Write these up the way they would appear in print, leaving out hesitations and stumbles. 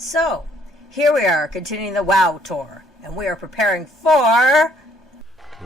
So, here we are continuing the WOW tour, and we are preparing for...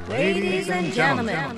Ladies and gentlemen,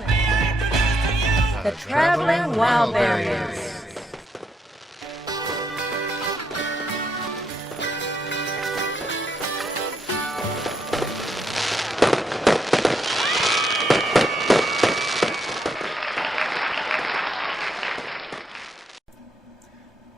the Traveling Wildberries.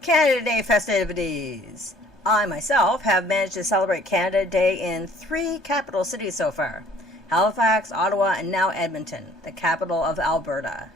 Canada Day festivities. I myself have managed to celebrate Canada Day in 3 capital cities so far. Halifax, Ottawa, and now Edmonton, the capital of Alberta.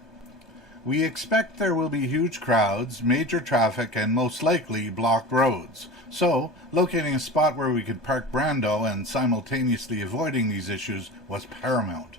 We expect there will be huge crowds, major traffic, and most likely blocked roads. So, locating a spot where we could park Brando and simultaneously avoiding these issues was paramount.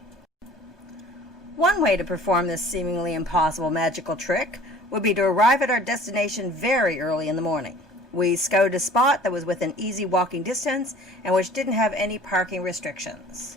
One way to perform this seemingly impossible magical trick would be to arrive at our destination very early in the morning. We scouted a spot that was within easy walking distance and which didn't have any parking restrictions.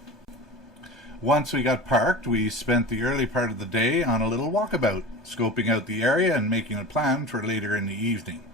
Once we got parked, we spent the early part of the day on a little walkabout, scoping out the area and making a plan for later in the evening.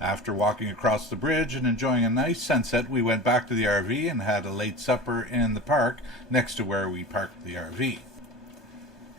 After walking across the bridge and enjoying a nice sunset, we went back to the RV and had a late supper in the park next to where we parked the RV.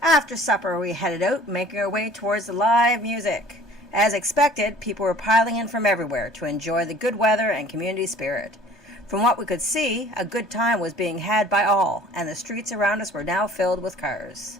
After supper, we headed out, making our way towards the live music. As expected, people were piling in from everywhere to enjoy the good weather and community spirit. From what we could see, a good time was being had by all, and the streets around us were now filled with cars.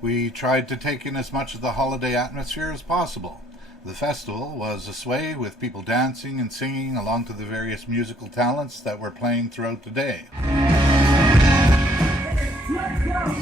We tried to take in as much of the holiday atmosphere as possible. The festival was asway with people dancing and singing along to the various musical talents that were playing throughout the day. Let's go!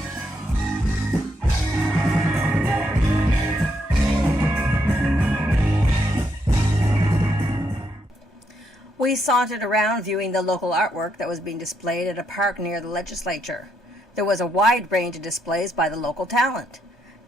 We sauntered around viewing the local artwork that was being displayed at a park near the Legislature. There was a wide range of displays by the local talent.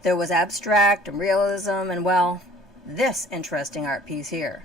There was abstract and realism and, well, this interesting art piece here.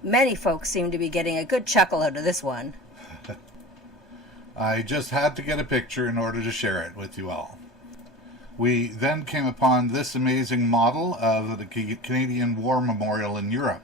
Many folks seemed to be getting a good chuckle out of this one. I just had to get a picture in order to share it with you all. We then came upon this amazing model of the Canadian War Memorial in Europe.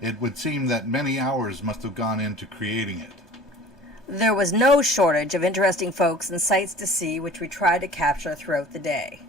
It would seem that many hours must have gone into creating it. There was no shortage of interesting folks and sights to see, which we tried to capture throughout the day.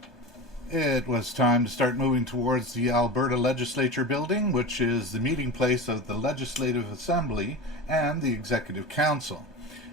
It was time to start moving towards the Alberta Legislature building, which is the meeting place of the Legislative Assembly and the Executive Council.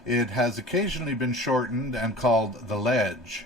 It has occasionally been shortened and called the Ledge.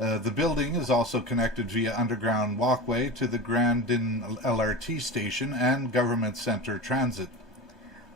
The building is also connected via underground walkway to the Grandin LRT station and Government Centre Transit.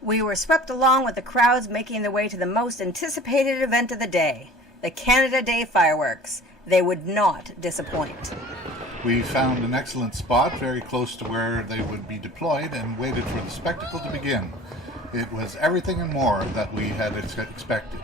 We were swept along with the crowds making their way to the most anticipated event of the day, the Canada Day fireworks. They would not disappoint. We found an excellent spot very close to where they would be deployed and waited for the spectacle to begin. It was everything and more that we had expected.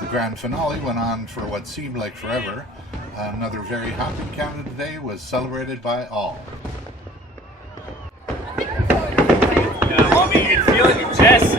The grand finale went on for what seemed like forever. Another very happy Canada Day was celebrated by all. Yeah, mommy, you can feel it in your chest.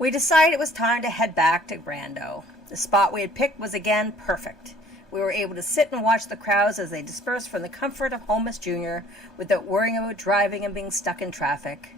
We decided it was time to head back to Brando. The spot we had picked was again perfect. We were able to sit and watch the crowds as they dispersed from the comfort of Home Jr. without worrying about driving and being stuck in traffic.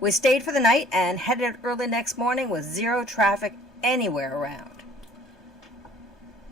We stayed for the night and headed out early next morning with zero traffic anywhere around.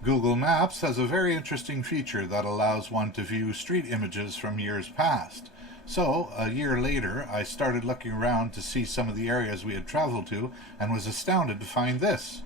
Google Maps has a very interesting feature that allows one to view street images from years past. So, a year later, I started looking around to see some of the areas we had traveled to and was astounded to find this.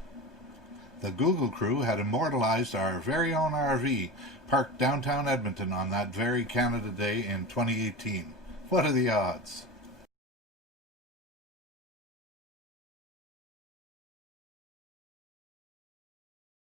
The Google crew had immortalized our very own RV parked downtown Edmonton on that very Canada Day in 2018. What are the odds?